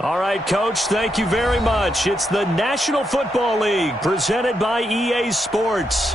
All right, Coach, thank you very much. It's the National Football League presented by EA Sports.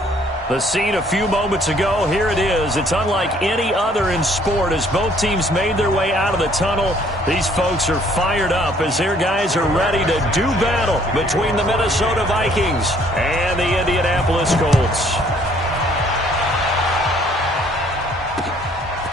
The scene a few moments ago, here it is. It's unlike any other in sport as both teams made their way out of the tunnel. These folks are fired up as their guys are ready to do battle between the Minnesota Vikings and the Indianapolis Colts.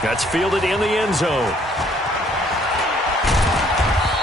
That's fielded in the end zone.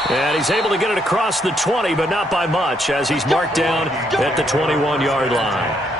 And he's able to get it across the 20, but not by much as he's marked down at the 21-yard line.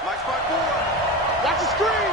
Watch my board. Watch the screen.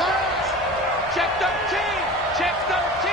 Pass. Check 13. Check 13.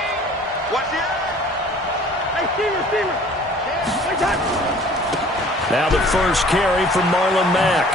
Watch the eye. Hey, receiver. Now the first carry from Marlon Mack.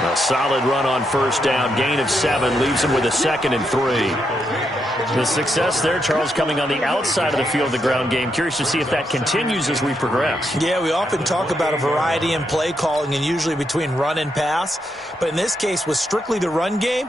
A solid run on first down. Gain of 7 leaves him with a 2nd and 3. The success there, Charles, coming on the outside of the field of the ground game. Curious to see if that continues as we progress. Yeah, we often talk about a variety in play calling and usually between run and pass. But in this case, with strictly the run game,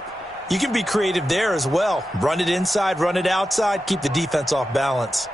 you can be creative there as well. Run it inside, run it outside, keep the defense off balance.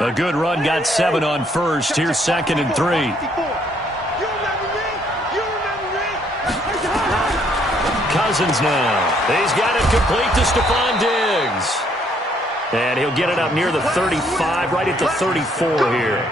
A good run got 7 on first. Here's 2nd and 3. Cousins now. He's got it complete to Stephon Diggs. And he'll get it up near the 35, right at the 34 here.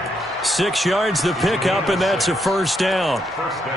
6 yards the pickup, and that's a first down.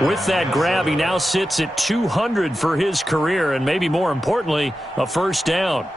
With that grab, he now sits at 200 for his career, and maybe more importantly, a first down.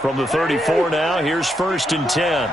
From the 34 now, here's 1st and 10.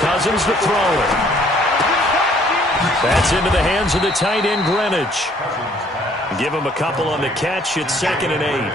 Cousins to throw it. That's into the hands of the tight end, Greenwich. Give him a couple on the catch. It's 2nd and 8.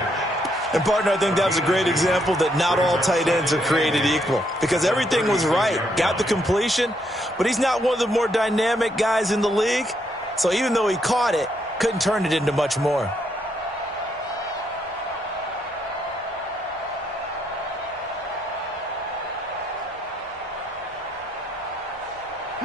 And, partner, I think that was a great example that not all tight ends are created equal. Because everything was right. Got the completion, but he's not one of the more dynamic guys in the league. So even though he caught it, couldn't turn it into much more.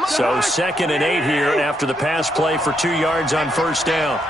So 2nd and 8 here after the pass play for 2 yards on first down.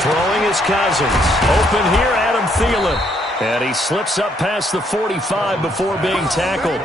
Throwing is Cousins. Open here, Adam Thielen. And he slips up past the 45 before being tackled.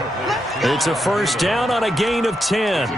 It's a first down on a gain of 10.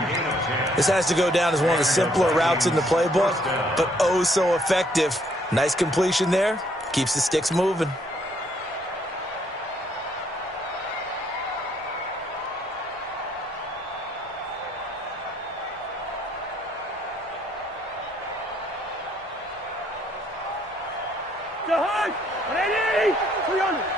This has to go down as one of the simpler routes in the playbook, but oh so effective. Nice completion there. Keeps the sticks moving.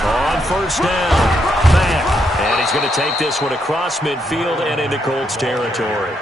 On first down, Mack. And he's going to take this one across midfield and into Colts territory.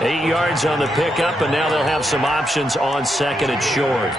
8 yards on the pickup, and now they'll have some options on 2nd and short.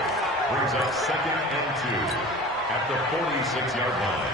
Brings up 2nd and 2 at the 46-yard line.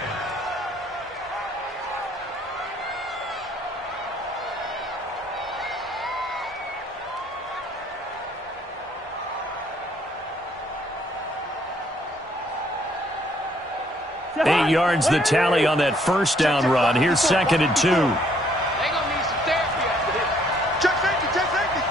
Eight yards the tally on that first down run. Here's 2nd and 2. They're going to need some therapy after this. Check safety, check safety.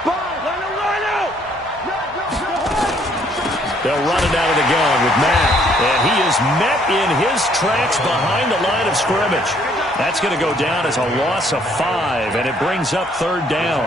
Spawn, let him run out. They'll run it out of the gun with Mack. And he is met in his tracks behind the line of scrimmage. That's going to go down as a loss of 5, and it brings up 3rd down.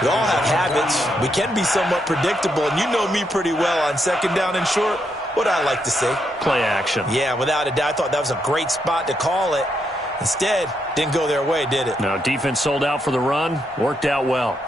We all have habits. We can be somewhat predictable, and you know me pretty well on 2nd down and short. What I like to see. Play action. Yeah, without a doubt. I thought that was a great spot to call it. Instead, didn't go their way, did it? No, defense sold out for the run. Worked out well.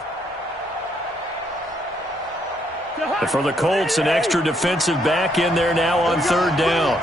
And for the Colts, an extra defensive back in there now on third down.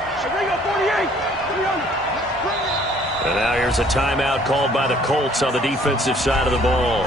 And now here's a timeout called by the Colts on the defensive side of the ball.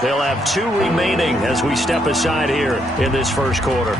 They'll have 2 remaining as we step aside here in this first quarter.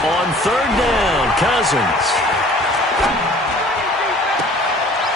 On third down, Cousins.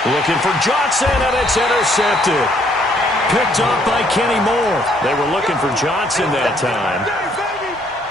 Looking for Johnson, and it's intercepted. Picked up by Kenny Moore. They were looking for Johnson that time.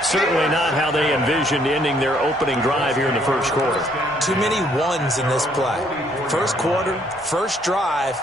Certainly not how they envisioned ending their opening drive here in the first quarter. Too many ones in this play. First quarter, first drive,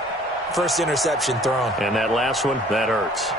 first interception thrown. And that last one, that hurts.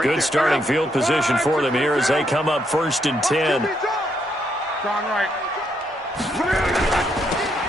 Good starting field position for them here as they come up 1st and 10.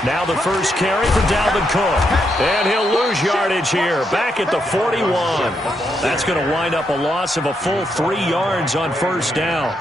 Now the first carry for Dalvin Cook. And he'll lose yardage here. Back at the 41. That's going to wind up a loss of a full 3 yards on first down.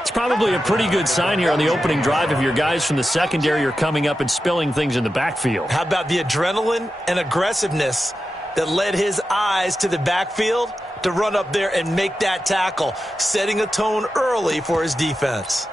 It's probably a pretty good sign here on the opening drive if your guys from the secondary are coming up and spilling things in the backfield. How about the adrenaline and aggressiveness that led his eyes to the backfield to run up there and make that tackle, setting a tone early for his defense.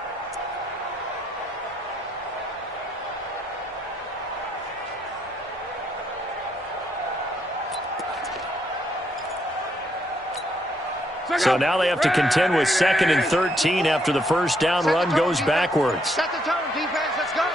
So now they have to contend with 2nd and 13 after the first down run goes backwards. Set the tone, defense. Let's go.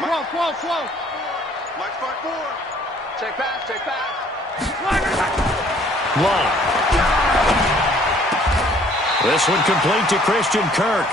Flow. March front forward. Check pass. Long. This one complete to Christian Kirk.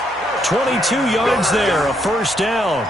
22 yards there, a first down.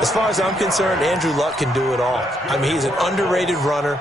As far as I'm concerned, Andrew Luck can do it all. I mean, he's an underrated runner,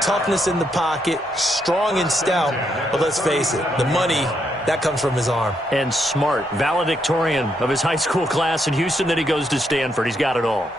toughness in the pocket, strong and stout. But let's face it, the money, that comes from his arm. And smart, valedictorian of his high school class in Houston. Then he goes to Stanford. He's got it all.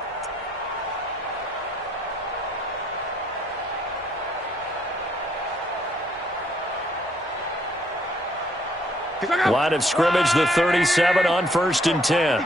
Line of scrimmage, the 37 on 1st and 10. I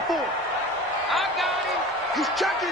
got him. He's checking.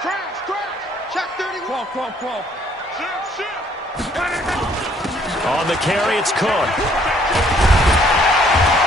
Crash. Check 31. Crawl. On the carry, it's Cook.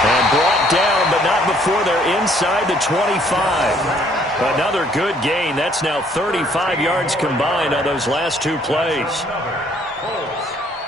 And brought down, but not before they're inside the 25. Another good gain. That's now 35 yards combined on those last 2 plays.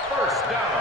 First down.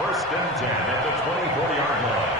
1st and 10 at the 24-yard line.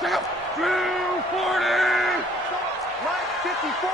Check up. 240. Right 54.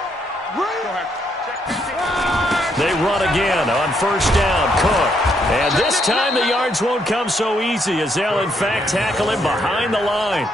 Go ahead. Check 54. They run again on first down. Cook. And this time the yards won't come so easy as they'll in fact tackle him behind the line.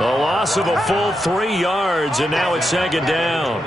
A loss of a full 3 yards, and now it's 2nd down.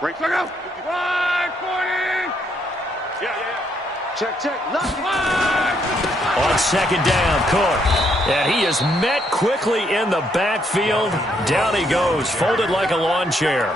Break. Look out. 540. Yeah. Check. Lucky. On 2nd down, Cook. And he is met quickly in the backfield. Down he goes, folded like a lawn chair.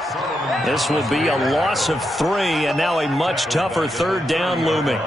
This will be a loss of 3, and now a much tougher 3rd down looming.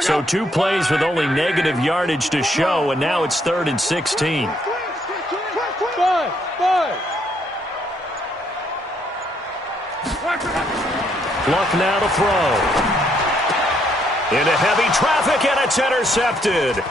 So 2 plays with only negative yardage to show, and now it's 3rd and 16. Luck now to throw. Into heavy traffic, and it's intercepted.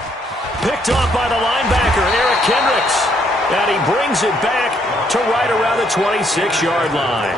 Picked off by the linebacker, Eric Kendricks. And he brings it back to right around the 26-yard line.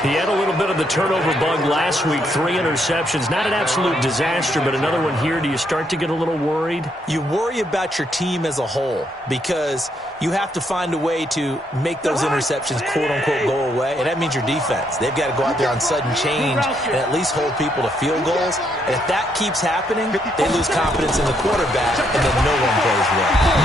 He had a little bit of the turnover bug last week, 3 interceptions. Not an absolute disaster, but another one here. Do you start to get a little worried? You worry about your team as a whole because you have to find a way to make those interceptions, quote-unquote, go away, and that means your defense. They've got to go out there on sudden change and at least hold people to field goals. And if that keeps happening, they lose confidence in the quarterback, and then no one plays well.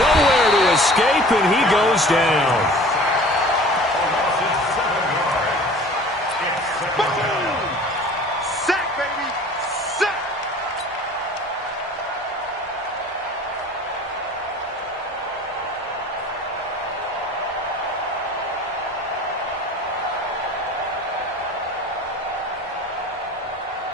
Nowhere to escape, and he goes down. Sack, baby! Sack!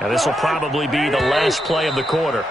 Now this will probably be the last play of the quarter.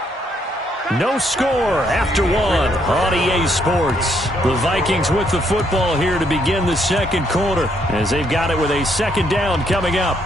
No score after 1 on EA Sports. The Vikings with the football here to begin the second quarter as they've got it with a second down coming up.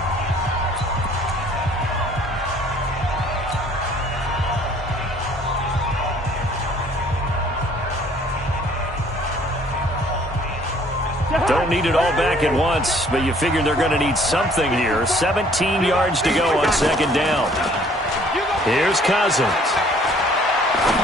Don't need it all back at once, but you figure they're going to need something here. 17 yards to go on second down. Here's Cousins.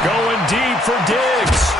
Going deep for Diggs.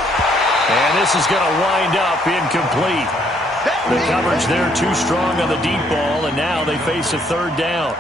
And this is going to wind up incomplete. The coverage there too strong on the deep ball, and now they face a 3rd down.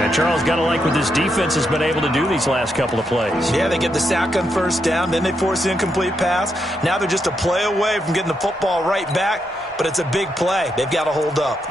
And Charles, got to like what this defense has been able to do these last couple of plays. Yeah, they get the sack on 1st down, then they force the incomplete pass. Now they're just a play away from getting the football right back, but it's a big play. They've got to hold up.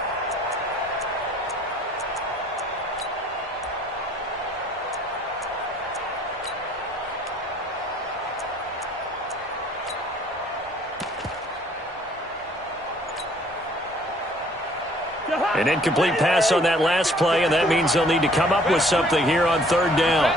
An incomplete pass on that last play, and that means they'll need to come up with something here on 3rd down.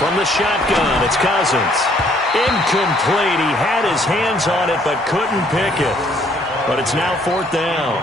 From the shotgun, it's Cousins. Incomplete. He had his hands on it but couldn't pick it. But it's now 4th down.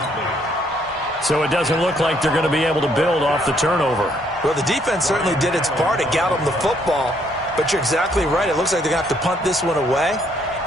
So it doesn't look like they're going to be able to build off the turnover. Well, the defense certainly did its part. It got them the football. But you're exactly right. It looks like they're going to have to punt this one away.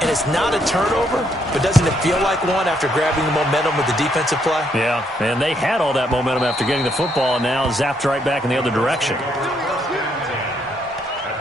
And it's not a turnover, but doesn't it feel like one after grabbing the momentum with the defensive play? Yeah, and they had all that momentum after getting the football, and now zapped right back in the other direction. At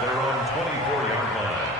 their own 24-yard line.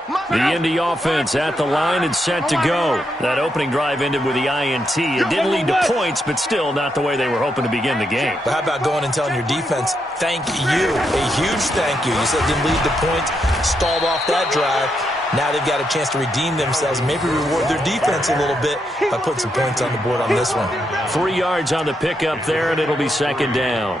The Indy offense at the line and set to go. That opening drive ended with the INT. It didn't lead to points, but still not the way they were hoping to begin the game. But how about going and telling your defense, thank you, a huge thank you. You said it didn't lead to points, stalled off that drive. Now they've got a chance to redeem themselves, maybe reward their defense a little bit by putting some points on the board on this one. 3 yards on the pickup there, and it'll be second down.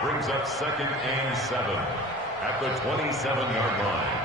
Brings up 2nd and 7 at the 27-yard line.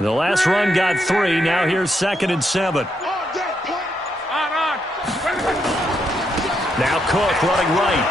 The last run got 3. Now here's 2nd and 7. Now Cook running right.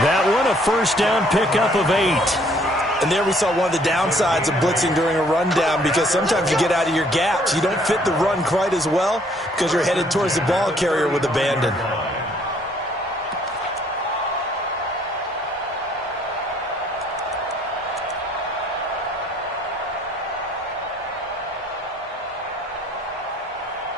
That one a 1st down pickup of 8. And there we saw one of the downsides of blitzing during a rundown, because sometimes you get out of your gaps. You don't fit the run quite as well because you're headed towards the ball carrier with abandon.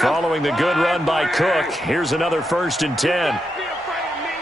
Following the good run by Cook, here's another 1st and 10. Be afraid of me.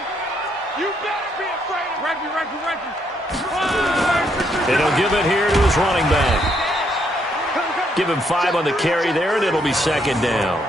You better be afraid of Reggie. And he'll give it here to his running back. Give him 5 on the carry there, and it'll be 2nd down.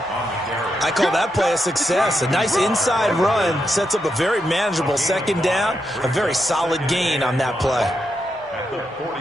I call that play a success. A nice inside run sets up a very manageable 2nd down. A very solid gain on that play.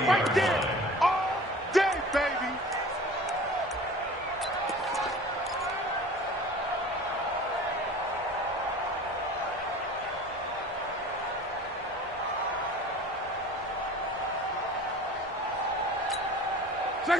Right there. All day, baby.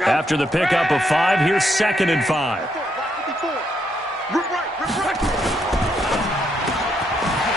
After the pickup of 5, here's 2nd and 5.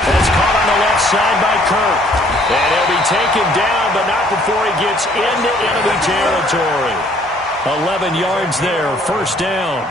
That's caught on the left side by Kirk. And he'll be taken down, but not before he gets into enemy territory. 11 yards there, 1st down.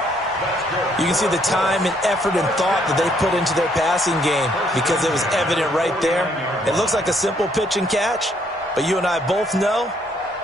You can see the time and effort and thought that they put into their passing game because it was evident right there. It looks like a simple pitch and catch, but you and I both know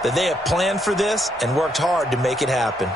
that they have planned for this and worked hard to make it happen.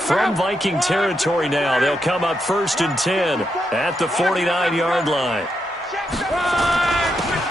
From Viking territory now, they'll come up 1st and 10 at the 49-yard line.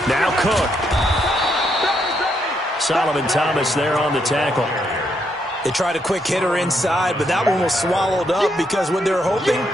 Now Cook. Solomon Thomas there on the tackle. They tried a quick hitter inside, but that one was swallowed up because what they're hoping,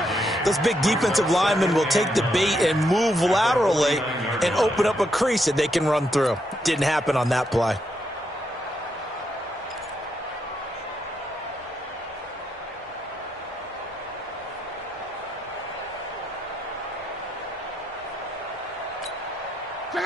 those big defensive linemen will take the bait and move laterally and open up a crease that they can run through. Didn't happen on that play.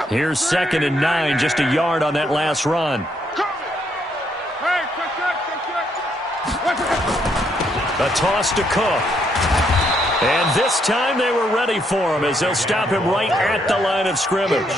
Here's 2nd and 9, just a yard on that last run. A toss to Cook. And this time they were ready for him as they'll stop him right at the line of scrimmage.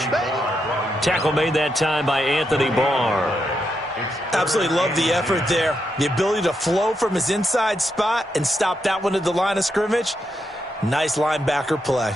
Tackle made that time by Anthony Barr. Absolutely love the effort there. The ability to flow from his inside spot and stop that one at the line of scrimmage. Nice linebacker play.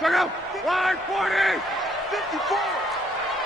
Check out. Line 40. 54.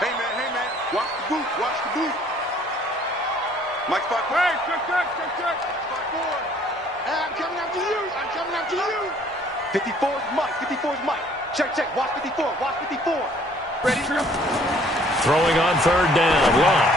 Hey, man. Watch the boot. Mike spot. Hey, check. Hey, I'm coming after you. 54's Mike. Check. Watch 54. Ready? Throwing on 3rd down. Lock.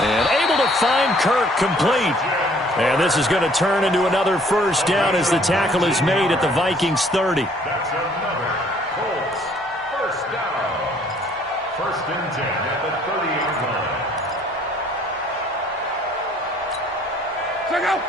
And able to find Kirk complete. And this is going to turn into another 1st down as the tackle is made at the Vikings 30. That's another Colts 1st down. 1st and 10 at the 30-yard line.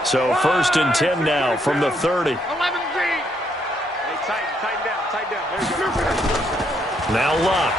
So 1st and 10 now from the 30. 11Z. Hey, tighten down. There you go. Now Luck.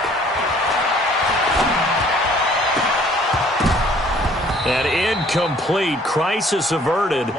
And incomplete. Crisis averted.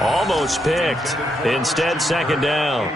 Almost picked. Instead, 2nd down.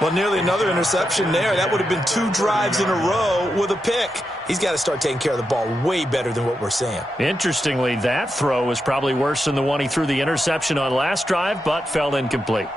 Well, nearly another interception there. That would have been 2 drives in a row with a pick. He's got to start taking care of the ball way better than what we're seeing. Interestingly, that throw was probably worse than the one he threw the interception on last drive, but fell incomplete.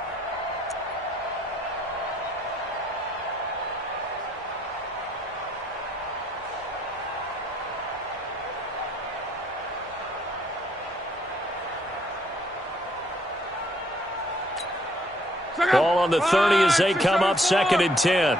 Ball on the 30 as they come up 2nd and 10.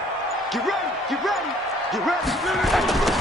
Get ready.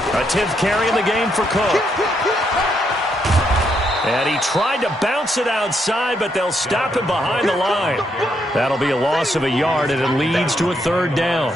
A 10th carry in the game for Cook. And he tried to bounce it outside, but they'll stop him behind the line. That'll be a loss of a yard, and it leads to a 3rd down.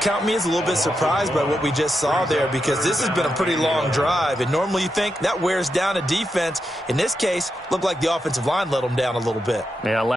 Count me as a little bit surprised by what we just saw there because this has been a pretty long drive, and normally you think that wears down a defense. In this case, looked like the offensive line let them down a little bit. Yeah.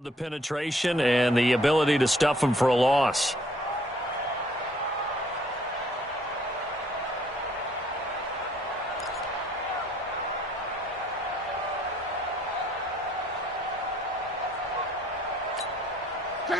The penetration and the ability to stuff them for a loss.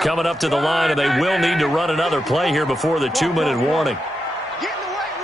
Coming up to the line, and they will need to run another play here before the 2-minute warning. Get in the weight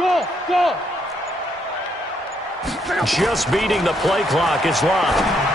room. Go. Just beating the play clock is live.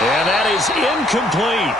And that is incomplete.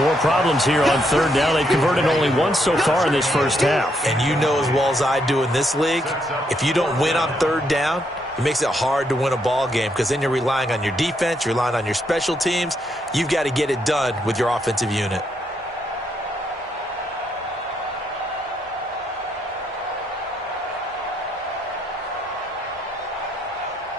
More problems here on third down. They've converted only once so far in this first half. And you know as well as I do in this league, if you don't win on third down, it makes it hard to win a ball game because then you're relying on your defense, you're relying on your special teams. You've got to get it done with your offensive unit.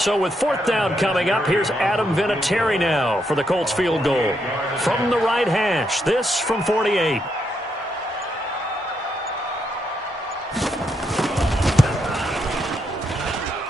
So with fourth down coming up, here's Adam Vinatieri now for the Colts field goal. From the right hash, this from 48.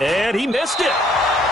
And he missed it.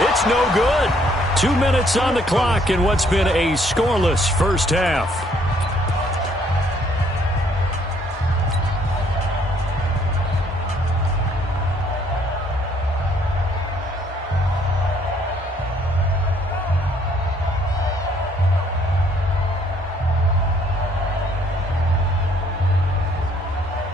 It's no good. 2 minutes on the clock in what's been a scoreless first half.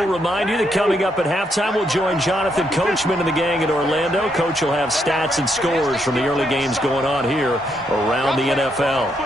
Remind you that coming up at halftime, we'll join Jonathan Coachman and the gang in Orlando. Coach will have stats and scores from the early games going on here around the NFL.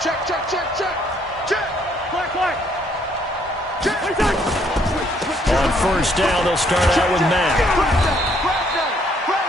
Check. On first down, they'll start out with Matt.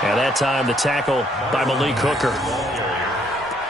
And that time, the tackle by Malik Hooker.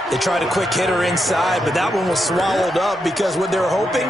They tried a quick hitter inside, but that one was swallowed up because what they're hoping,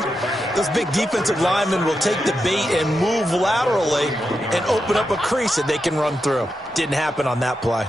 those big defensive linemen will take the bait and move laterally and open up a crease that they can run through. Didn't happen on that play.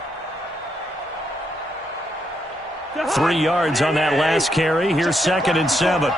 3 yards on that last carry. Here's 2nd and 7.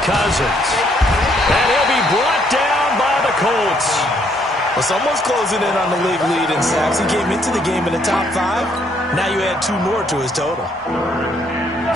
Cousins. And he'll be brought down by the Colts. Well, someone's closing in on the league lead in sacks. He came into the game in the top 5. Now you add 2 more to his total.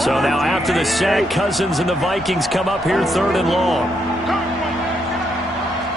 So now after the sack, Cousins and the Vikings come up here 3rd and long.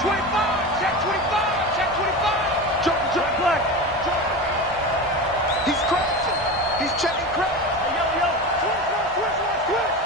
25, check 25. Jump play. He's crashing. He's checking crash. Yo. Twist.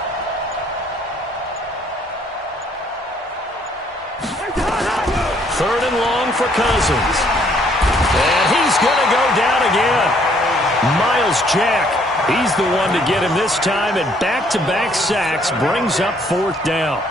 3rd and long for Cousins. And he's going to go down again. Miles Jack, he's the one to get him this time, and back-to-back sacks brings up 4th down.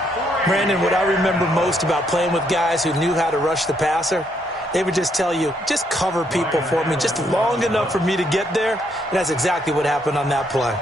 Brandon, what I remember most about playing with guys who knew how to rush the passer, they would just tell you, just cover people for me, just long enough for me to get there. And that's exactly what happened on that play.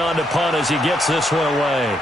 On to punt as he gets this one away.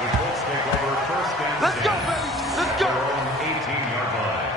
The Colts take over 1st and 10. Let's go, baby. Let's go. Their own 18-yard line.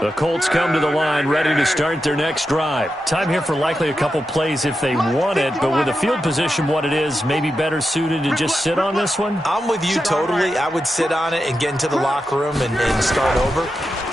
The Colts come to the line ready to start their next drive. Time here for likely a couple plays if they want it, but with the field position what it is, maybe better suited to just sit on this one? I'm with you totally. I would sit on it and get into the locker room and start over.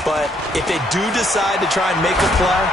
But if they do decide to try and make a play,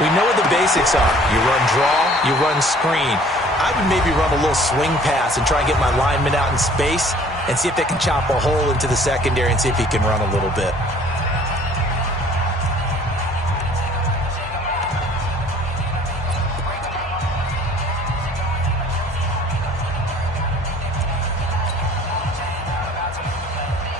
we know what the basics are. You run draw, you run screen. I would maybe run a little swing pass and try and get my lineman out in space and see if they can chop a hole into the secondary and see if he can run a little bit.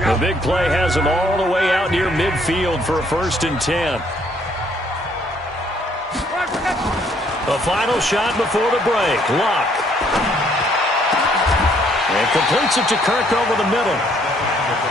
The big play has him all the way out near midfield for a 1st and 10. final shot before the break. Luck. And completes it to Kirk over the middle.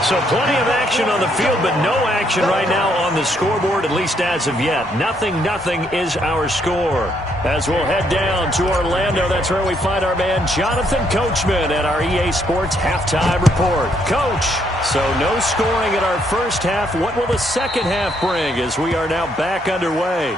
So plenty of action on the field, but no action right now on the scoreboard, at least as of yet. 0-0 is our score. As we'll head down to Orlando, that's where we find our man Jonathan Coachman at our EA Sports Halftime Report. Coach, so no scoring in our first half. What will the second half bring as we are now back underway?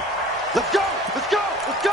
Let's go! Let's go! Let's go!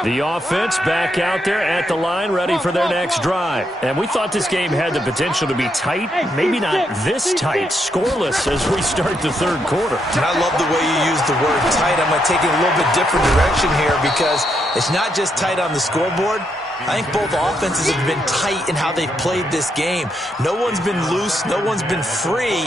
The offense back out there at the line, ready for their next drive. And we thought this game had the potential to be tight, maybe not this tight, scoreless as we start the third quarter. And I love the way you use the word tight. I'm going to take it a little bit different direction here because it's not just tight on the scoreboard. I think both offenses have been tight in how they've played this game. No one's been loose. No one's been free.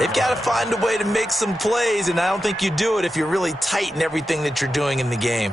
They've got to find a way to make some plays, and I don't think you do it if you're really tight in everything that you're doing in the game.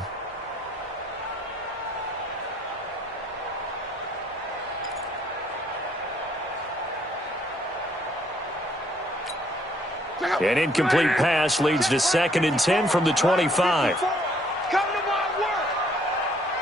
An incomplete pass leads to 2nd and 10 from the 25. Come to my work.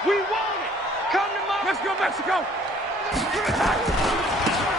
We want it. Come to my... Let's go, Mexico.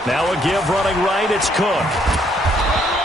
Now a give running right. It's Cook.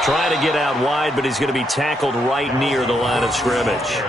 Trying to get out wide, but he's going to be tackled right near the line of scrimmage.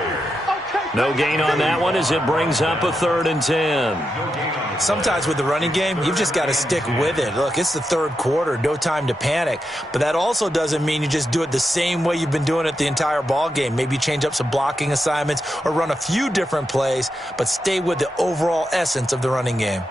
No gain on that one as it brings up a 3rd and 10. Sometimes with the running game, you've just got to stick with it. Look, it's the third quarter, no time to panic. But that also doesn't mean you just do it the same way you've been doing it the entire ball game. Maybe change up some blocking assignments or run a few different plays, but stay with the overall essence of the running game.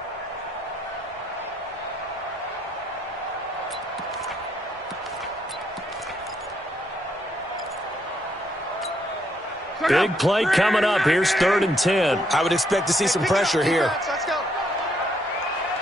Big play coming up. Here's 3rd and 10. I would expect to see some pressure here. Let's go.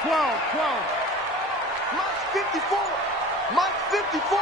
12. Mike's 54. Mike's 54.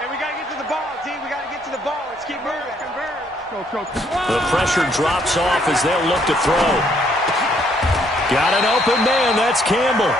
And we got to get to the ball, D. We got to get to the ball. Let's keep moving. The pressure drops off as they'll look to throw. Got an open man. That's Campbell.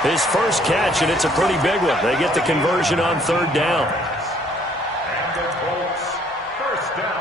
His first catch, and it's a pretty big one. They get the conversion on 3rd down. And the Colts, first down.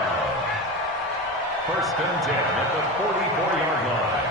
1st and 10 at the 44-yard line.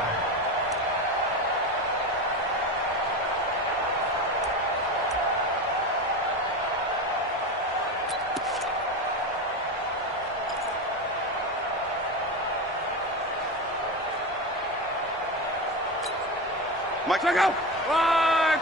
Mike, check out.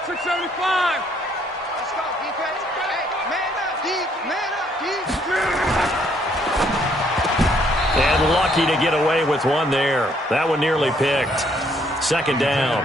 675. Let's go, defense. Hey, man up, D. Man up, D. And lucky to get away with one there. That one nearly picked. 2nd down.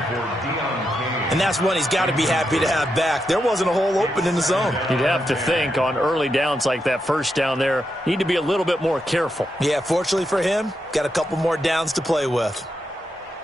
And that's one he's got to be happy to have back. There wasn't a hole open in the zone. You'd have to think on early downs like that first down there, need to be a little bit more careful. Yeah, fortunately for him, got a couple more downs to play with.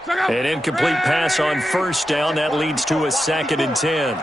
An incomplete pass on 1st down. That leads to a 2nd and 10.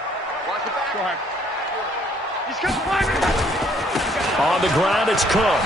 On the ground, it's Cook.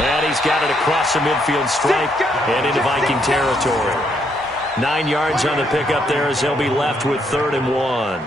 And he's got it across the midfield stripe and into Viking territory. 9 yards on the pickup there as they'll be left with 3rd and 1.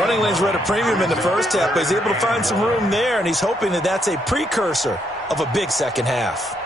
Running lanes were at a premium in the first half, but he's able to find some room there, and he's hoping that that's a precursor of a big second half.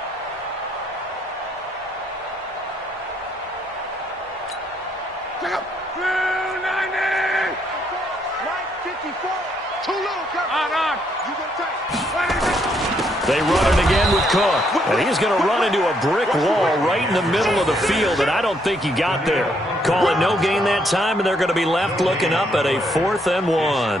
They run it again with Cook. And he's going to run into a brick wall right in the middle of the field, and I don't think he got there. Call it no gain that time, and they're going to be left looking up at a 4th and 1.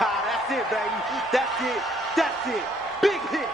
That's it, baby. That's it. That's it. Big hit.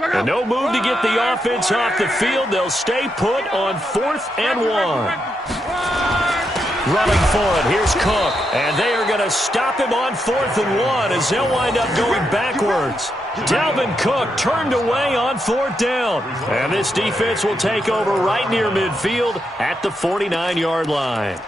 And no move to get the offense off the field. They'll stay put on 4th and 1. Running for it, here's Cook. And they are going to stop him on 4th and 1 as they'll wind up going backwards. Dalvin Cook turned away on 4th down. And this defense will take over right near midfield at the 49-yard line.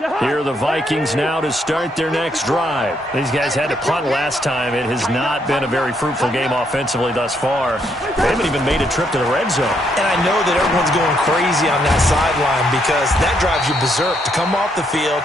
Here are the Vikings now to start their next drive. These guys had to punt last time. It has not been a very fruitful game offensively thus far. They haven't even made a trip to the red zone. And I know that everyone's going crazy on that sideline because that drives you berserk to come off the field,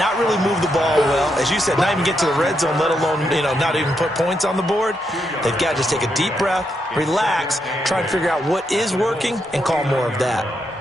not really move the ball well. As you said, not even get to the red zone, let alone, not even put points on the board. They've got to just take a deep breath, relax, try and figure out what is working, and call more of that.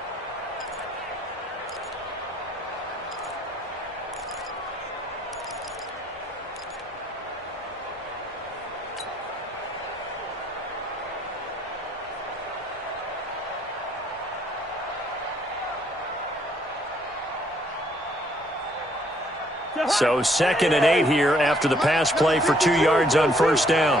So 2nd and 8 here after the pass play for 2 yards on 1st down.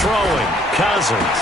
Throwing, Cousins.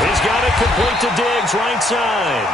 He's got it complete to Diggs, right side.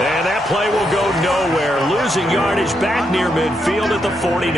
And that play will go nowhere. Losing yardage back near midfield at the 49.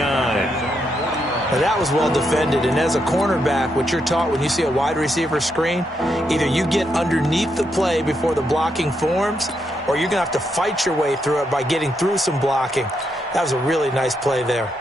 Now that was well defended, and as a cornerback, what you're taught when you see a wide receiver screen, either you get underneath the play before the blocking forms, or you're going to have to fight your way through it by getting through some blocking. That was a really nice play there.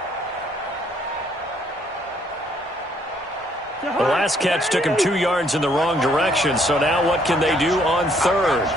The last catch took him 2 yards in the wrong direction, so now what can they do on 3rd?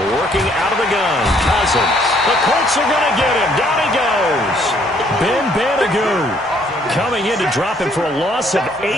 Working out of the gun, Cousins. The Colts are going to get him. Down he goes. Ben Banagoo coming in to drop him for a loss of 8,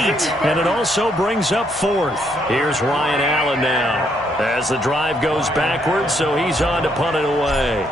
and it also brings up 4th. Here's Ryan Allen now as the drive goes backwards, so he's on to punt it away.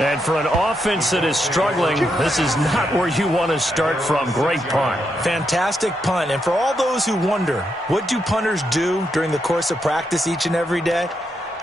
And for an offense that is struggling, this is not where you want to start from. Great punt. Fantastic punt. And for all those who wonder, what do punters do during the course of practice each and every day?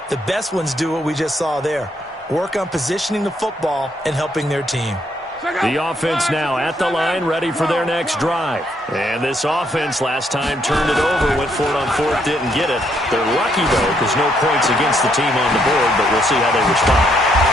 The best ones do what we just saw there. Work on positioning the football and helping their team. The offense now at the line, ready for their next drive. And this offense last time turned it over, went for it on 4th, didn't get it. They're lucky, though, because no points against the team on the board, but we'll see how they respond.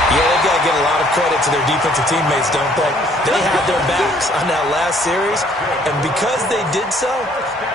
Yeah, they've got to get a lot of credit to their defensive teammates, don't they? They had their backs on that last series, and because they did so,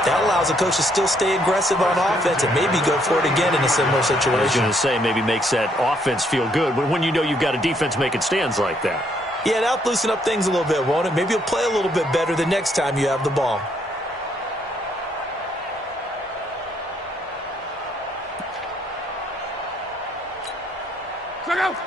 that allows the coach to still stay aggressive on offense and maybe go for it again in a similar situation. I was going to say, maybe makes that offense feel good, but when you know you've got a defense making stands like that. Yeah, that'll loosen up things a little bit, won't it? Maybe you'll play a little bit better the next time you have the ball.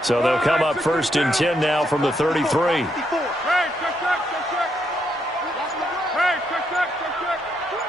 So they'll come up 1st and 10 now from the 33. Hey, check.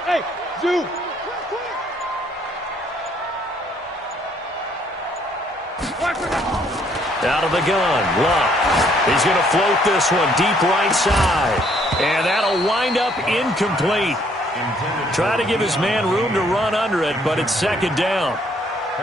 Hey, zoom. Out of the gun, Luck. He's going to float this one deep right side. And that'll wind up incomplete. Try to give his man room to run under it, but it's 2nd down.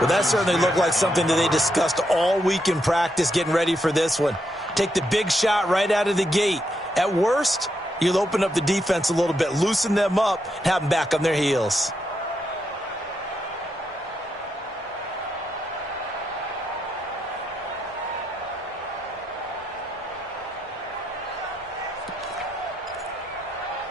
Well, that certainly looked like something that they discussed all week in practice getting ready for this one. Take the big shot right out of the gate. At worst, you'll open up the defense a little bit, loosen them up, and have them back on their heels.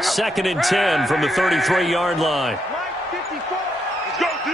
Second and 10 from the 33-yard line. Let's go, D.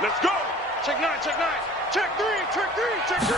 Let's go. Check 9, check 9. Check 3, check 3, check 3.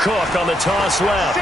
Cook on the toss left.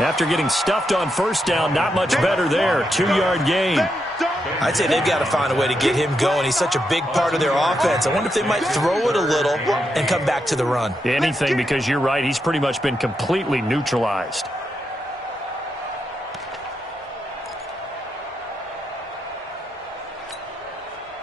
After getting stuffed on 1st down, not much better there. 2-yard gain. I'd say they've got to find a way to get him going. He's such a big part of their offense. I wonder if they might throw it a little and come back to the run. Anything, because you're right. He's pretty much been completely neutralized.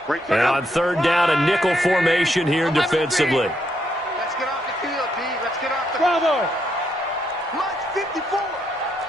And on third down, a nickel formation here defensively. Let's get off the field, D. Let's get off the Bravo! Mike 54.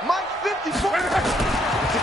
Mike 54.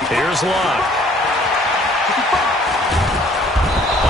Here's Locke.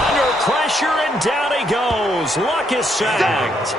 Under pressure, and down he goes. Luck is sacked.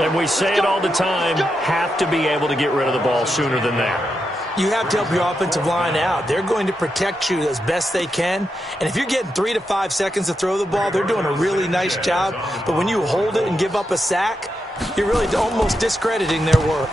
And we say it all the time, have to be able to get rid of the ball sooner than that. You have to help your offensive line out. They're going to protect you as best they can. And if you're getting 3 to 5 seconds to throw the ball, they're doing a really nice job. But when you hold it and give up a sack, you're really almost discrediting their work.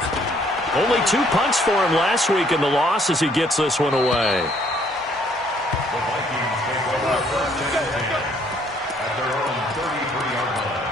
Only 2 punts for him last week in the loss as he gets this one away. The Vikings take over first and 10 at their own 33-yard line.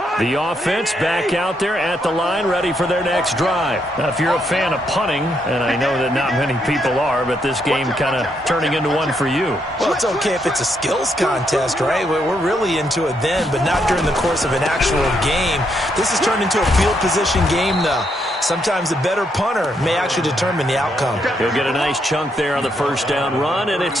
The offense back out there at the line, ready for their next drive. Now, if you're a fan of punting, and I know that not many people are, but this game kind of turning into one for you. Well, it's okay if it's a skills contest, right? We're really into it then, but not during the course of an actual game. This has turned into a field position game, though. Sometimes the better punter may actually determine the outcome. He'll get a nice chunk there on the first down run, and it's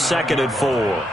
2nd and 4.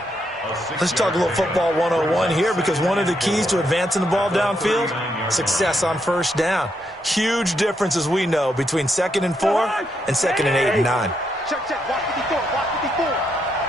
Let's talk a little football 101 here, because one of the keys to advancing the ball downfield, success on first down. Huge difference, as we know, between 2nd and 4 and 2nd and 8 and 9. Check, check. Watch 54. Watch 54.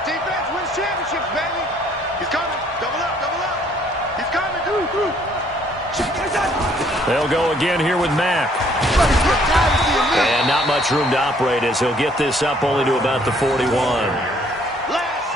Defense wins championships, baby. He's coming. Double up. Double up. He's coming. Check it. They'll go again here with Mack. And not much room to operate as he'll get this up only to about the 41.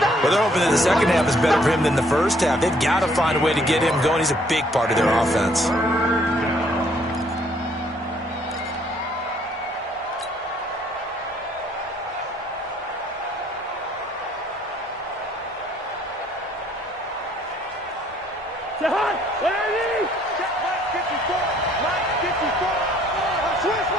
Well, they're hoping that the second half is better for him than the first half. They've got to find a way to get him going. He's a big part of their offense.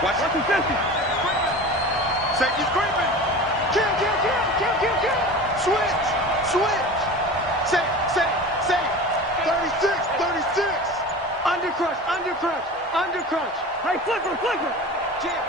Watch it. Safety's creeping. Kill. Switch. Safe. 36. Undercrunch. Hey, flipper. Jam.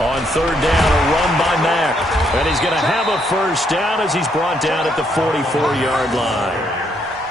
On third down, a run by Mack. And he's going to have a first down as he's brought down at the 44-yard line.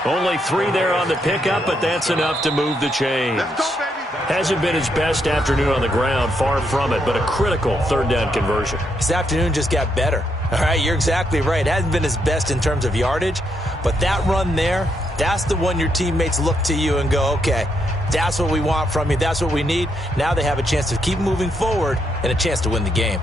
Only 3 there on the pickup, but that's enough to move the chains. Let's go, baby. Hasn't been his best afternoon on the ground, far from it, but a critical third down conversion. His afternoon just got better. All right, you're exactly right. It hasn't been his best in terms of yardage, but that run there, that's the one your teammates look to you and go, okay, that's what we want from you. That's what we need. Now they have a chance to keep moving forward and a chance to win the game.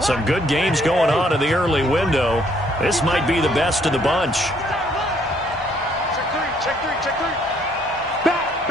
Some good games going on in the early window. This might be the best of the bunch. Check three. Back.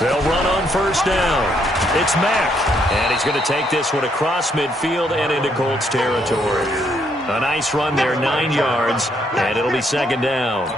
They'll run on first down. It's Mack, and he's going to take this one across midfield and into Colts territory. A nice run there, 9 yards, and it'll be 2nd down.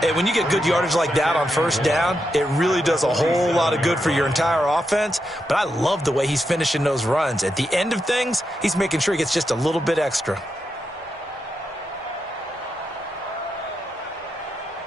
Hey, when you get good yardage like that on first down, it really does a whole lot of good for your entire offense. But I love the way he's finishing those runs. At the end of things, he's making sure he gets just a little bit extra.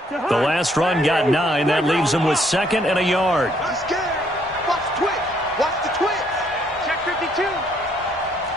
The last run got 9. That leaves him with 2nd and a yard. He's scared. Watch the twist. Check 52.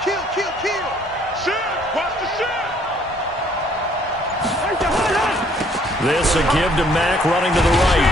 Kill. Shoot. Watch the shoot. This a give to Mack running to the right.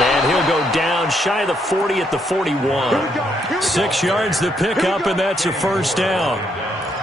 And he'll go down shy of the 40 at the 41. 6 yards to pick up, and that's a first down.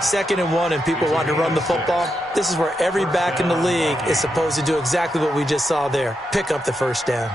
2nd and 1 and people want to run the football. This is where every back in the league is supposed to do exactly what we just saw there. Pick up the first down.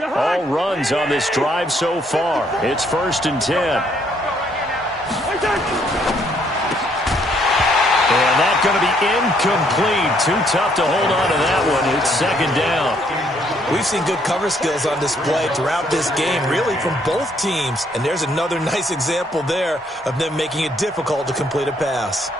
All runs on this drive so far. It's 1st and 10. And that's going to be incomplete. Too tough to hold on to that one. It's 2nd down. We've seen good cover skills on display throughout this game, really from both teams. And there's another nice example there of them making it difficult to complete a pass.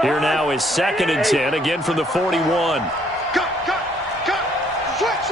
Here now is 2nd and 10, again from the 41. Cut. Switch.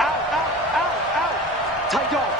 Out. Tight dog.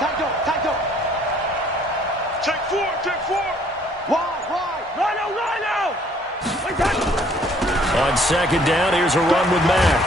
Take four. Wide. Rhino. On 2nd down, here's a run with Mack.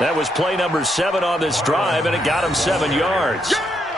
That was play number 7 on this drive, and it got him 7 yards.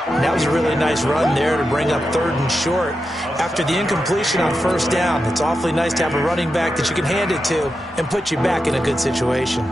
That was a really nice run there to bring up 3rd and short. After the incompletion on 1st down, it's awfully nice to have a running back that you can hand it to and put you back in a good situation.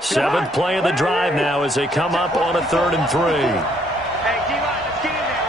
Seventh play of the drive now as they come up on a 3rd and 3. Hey, D-line, let's get in there.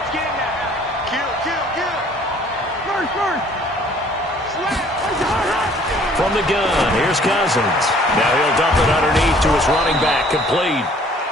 Kill. First. From the gun, here's Cousins. Now he'll dump it underneath to his running back, complete.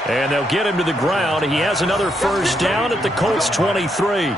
And they'll get him to the ground. He has another 1st down at the Colts 23.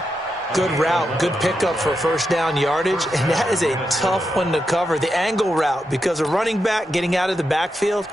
Good route, good pickup for 1st down yardage, and that is a tough one to cover. The angle route, because a running back getting out of the backfield,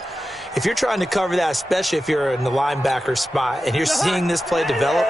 if you're trying to cover that, especially if you're in the linebacker spot and you're seeing this play develop,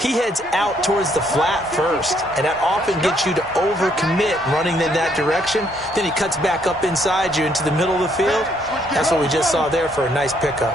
he heads out towards the flat first, and that often gets you to overcommit running in that direction. Then he cuts back up inside you into the middle of the field. That's what we just saw there for a nice pickup.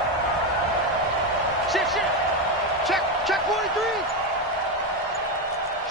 Shift. Check 43.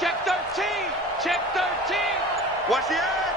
Check 13. Watch the end.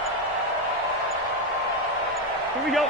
Here we go.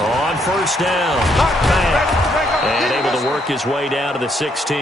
On 1st down, Mack, and able to work his way down to the 16.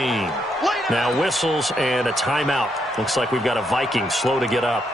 Now whistles and a timeout. Looks like we've got a Vikings slow to get up.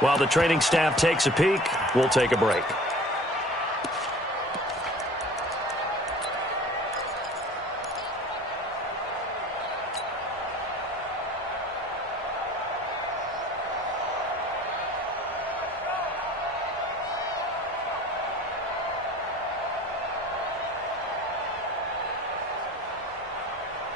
While the training staff takes a peek, we'll take a break.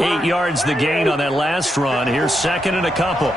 Eight yards the gain on that last run. Here's 2nd and a couple.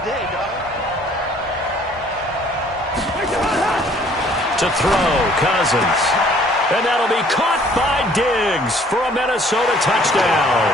To throw, Cousins. And that'll be caught by Diggs for a Minnesota touchdown.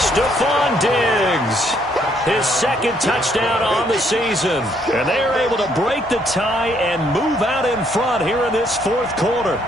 Stephon Diggs, his 2nd touchdown on the season. And they are able to break the tie and move out in front here in this 4th quarter.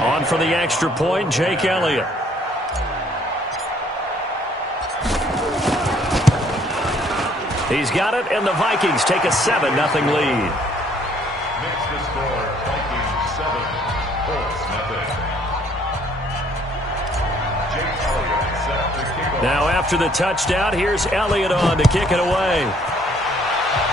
On for the extra point, Jake Elliott. He's got it, and the Vikings take a 7-0 lead. Makes the score Vikings 7, Colts nothing. Jake Elliott set to kick off. Now after the touchdown, here's Elliott on to kick it away.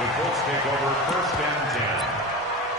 The Colts take over 1st and 10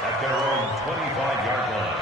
at their own 25-yard line.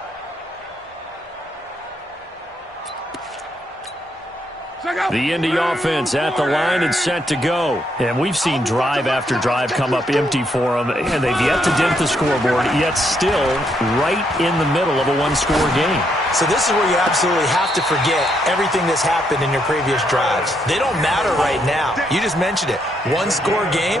The Indy offense at the line and set to go. And we've seen drive after drive come up empty for them, and they've yet to dent the scoreboard, yet still right in the middle of a one-score game. So this is where you absolutely have to forget everything that's happened in your previous drives. They don't matter right now. You just mentioned it. One-score game.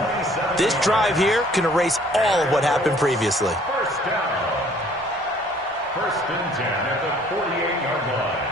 This drive here can erase all of what happened previously. 1st down. 1st and 10 at the 48-yard line.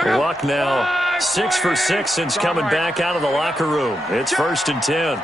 Luck now 6 for 6 since coming back out of the locker room. It's 1st and 10.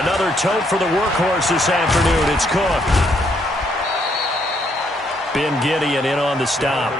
Another tote for the workhorse this afternoon. It's Cook. Ben Gideon in on the stop.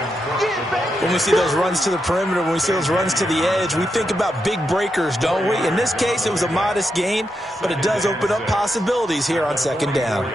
When we see those runs to the perimeter, when we see those runs to the edge, we think about big breakers, don't we? In this case, it was a modest gain, but it does open up possibilities here on 2nd down.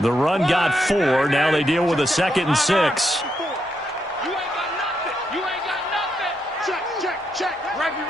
The run got 4. Now they deal with a 2nd and 6. You ain't got nothing. You ain't got nothing. Check. Reggie.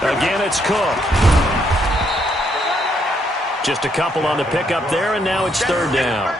Again, it's Cook. Just a couple on the pickup there, and now it's 3rd down.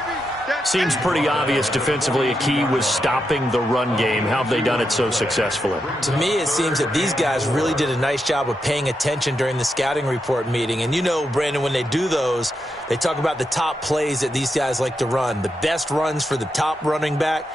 Seems pretty obvious defensively a key was stopping the run game. How have they done it so successfully? To me, it seems that these guys really did a nice job of paying attention during the scouting report meeting. And you know, Brandon, when they do those, they talk about the top plays that these guys like to run. The best runs for the top running back,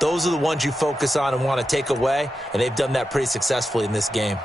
those are the ones you focus on and want to take away. And they've done that pretty successfully in this game.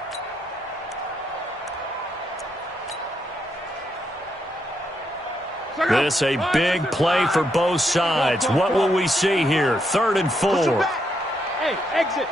This a big play for both sides. What will we see here? 3rd and 4. Hey, exit.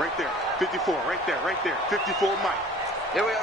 Right there. 54. Right there. 54, Mike. Here we go.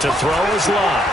To throw his line.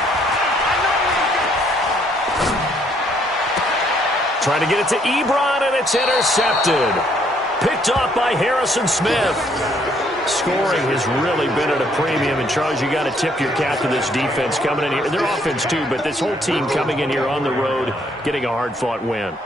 Trying to get it to Ebron, and it's intercepted. Picked off by Harrison Smith. Scoring has really been at a premium. And, Charles, you got to tip your cap to this defense coming in here. Their offense, too, but this whole team coming in here on the road, getting a hard-fought win.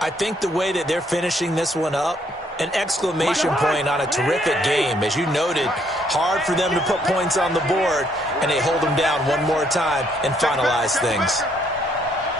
I think the way that they're finishing this one up, an exclamation point on a terrific game. As you noted, hard for them to put points on the board, and they hold them down one more time and finalize things.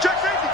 Check safety.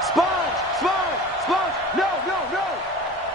Sponge. No.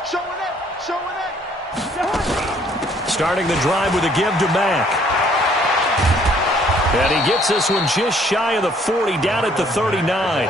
Showing it. Starting the drive with a give to Mack. And he gets this one just shy of the 40, down at the 39.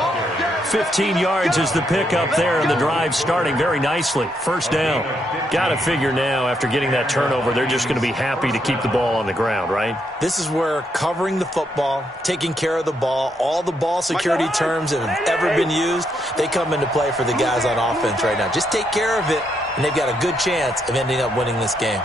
15 yards is the pickup there, and the drive starting very nicely. 1st down. Got to figure now, after getting that turnover, they're just going to be happy to keep the ball on the ground, right? This is where covering the football, taking care of the ball, all the ball security terms that have ever been used, they come into play for the guys on offense right now. Just take care of it, and they've got a good chance of ending up winning this game.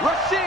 Rush in.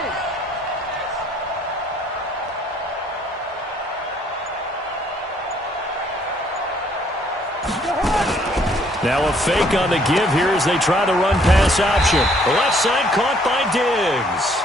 Now a fake on the give here as they try the run-pass option. The left side caught by Diggs.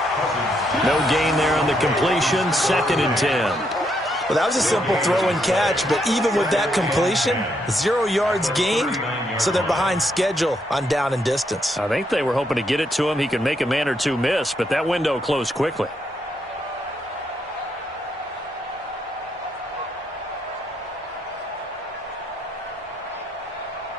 No gain there on the completion. 2nd and 10. Well, that was a simple throw and catch, but even with that completion, 0 yards gained, so they're behind schedule on down and distance. I think they were hoping to get it to him. He could make a man or two miss, but that window closed quickly.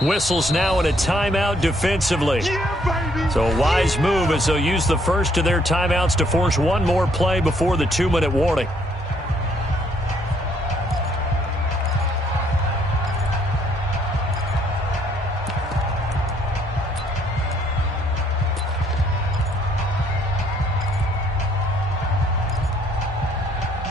Whistles now in a timeout defensively. So a wise move as they'll use the first of their timeouts to force one more play before the 2-minute warning.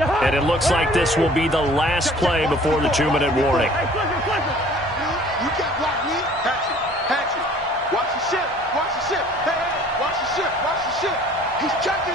And it looks like this will be the last play before the 2-minute warning. You got blocked, me. Hatch it. Watch the ship. Hey, watch the ship. He's checking.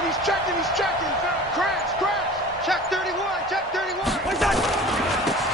Crash. Check 31.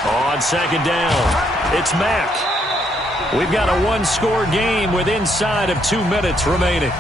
On 2nd down, it's Mack. We've got a 1-score game with inside of 2 minutes remaining.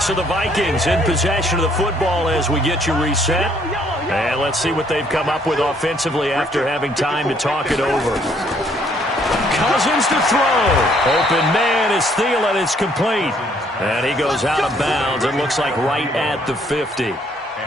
So the Vikings in possession of the football as we get you reset. And let's see what they've come up with offensively after having time to talk it over. Cousins to throw. Open man is Thielen. It's complete. And he goes out of bounds. It looks like right at the 50.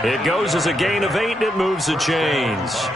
It goes as a gain of 8, and it moves the chains.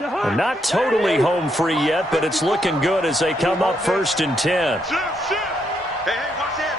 Well, not totally home free yet, but it's looking good as they come up 1st and 10. Hey, watch it.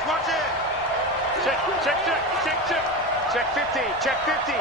Check 50.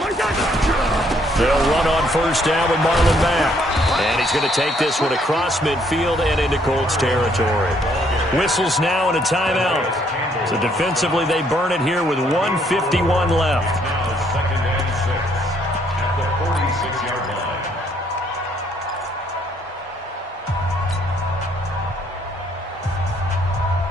My God. They'll run on first down with Marlon Mack. And he's going to take this one across midfield and into Colts territory. Whistles now and a timeout. So defensively, they burn it here with 1:51 left. Now 2nd and 6 at the 46-yard line.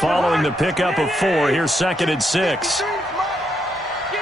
Following the pickup of 4, here's 2nd and 6. Get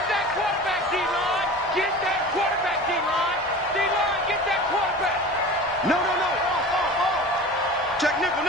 that quarterback, D-line. Get that quarterback, D-line. D-line, get that quarterback. No. Check nickel.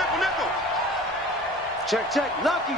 Check. Lucky.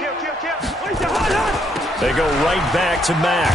Kill. They go right back to Mack.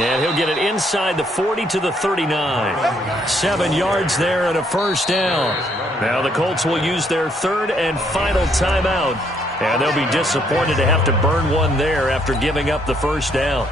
And he'll get it inside the 40 to the 39. 7 yards there and a first down. Now the Colts will use their 3rd and final timeout. And they'll be disappointed to have to burn one there after giving up the first down.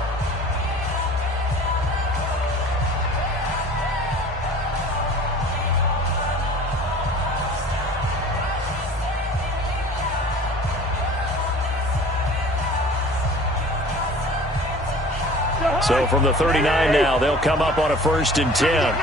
So from the 39 now, they'll come up on a 1st and 10. Hey,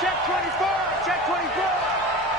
check 24.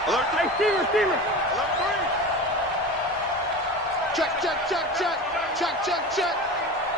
Alert 3. Hey, Steamer. Alert 3. Check.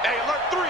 Hey, alert 3.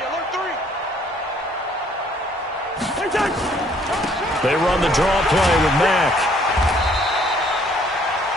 They run the draw play with Mack.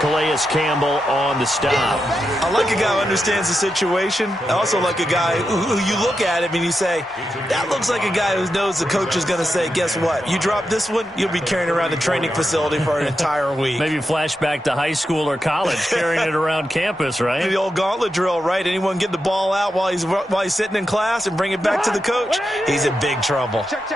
Calais Campbell on the stop. I like a guy who understands the situation. I also like a guy who you look at him and you say, that looks like a guy who knows the coach is going to say, guess what? You drop this one, you'll be carrying around the training facility for an entire week. Maybe flashback to high school or college, carrying it around campus, right? The old gauntlet drill, right? Anyone get the ball out while he's sitting in class and bring it back to the coach? He's in big trouble. Check.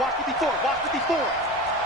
Watch 54.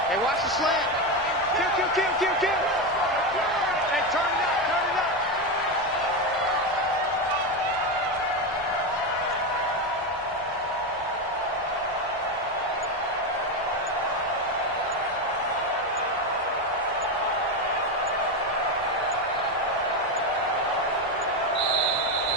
Hey, watch the slant. Kill. Hey, turn it up.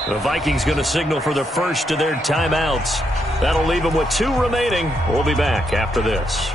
The Vikings going to signal for the first of their timeouts. That'll leave them with 2 remaining. We'll be back after this.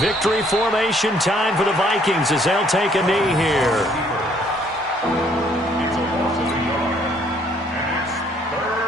Victory formation time for the Vikings as they'll take a knee here. It's a loss of a yard. And it's 3rd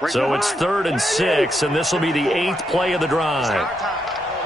down. So it's 3rd and 6, and this will be the 8th play of the drive.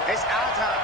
It's our time.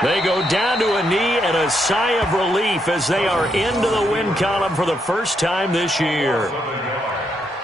They go down to a knee and a sigh of relief as they are into the win column for the first time this year.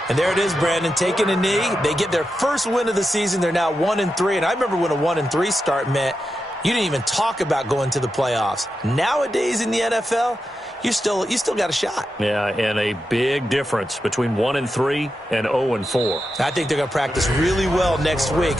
And there it is, Brandon, taking a knee. They get their first win of the season. They're now 1-3. And I remember when a 1-3 start meant you didn't even talk about going to the playoffs. Nowadays in the NFL, you still got a shot. Yeah, and a big difference between 1-3 and 0-4. I think they're going to practice really well next week,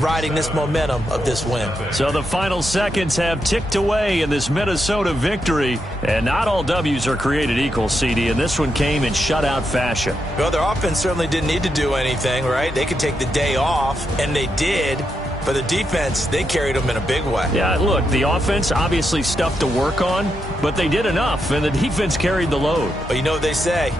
riding this momentum of this win. So the final seconds have ticked away in this Minnesota victory, and not all W's are created equal, CD, and this one came in shutout fashion. Well, their offense certainly didn't need to do anything, right? They could take the day off, and they did. But the defense, they carried them in a big way. Yeah, look, the offense, obviously stuff to work on, but they did enough, and the defense carried the load. But you know what they say,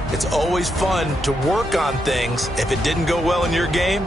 it's always fun to work on things if it didn't go well in your game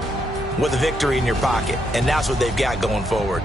with a victory in your pocket. And that's what they've got going forward.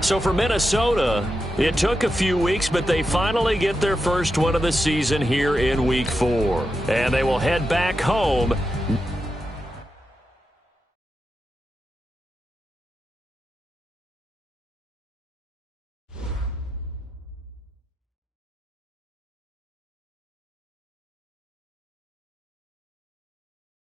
So for Minnesota, it took a few weeks, but they finally get their first win of the season here in Week 4. And they will head back home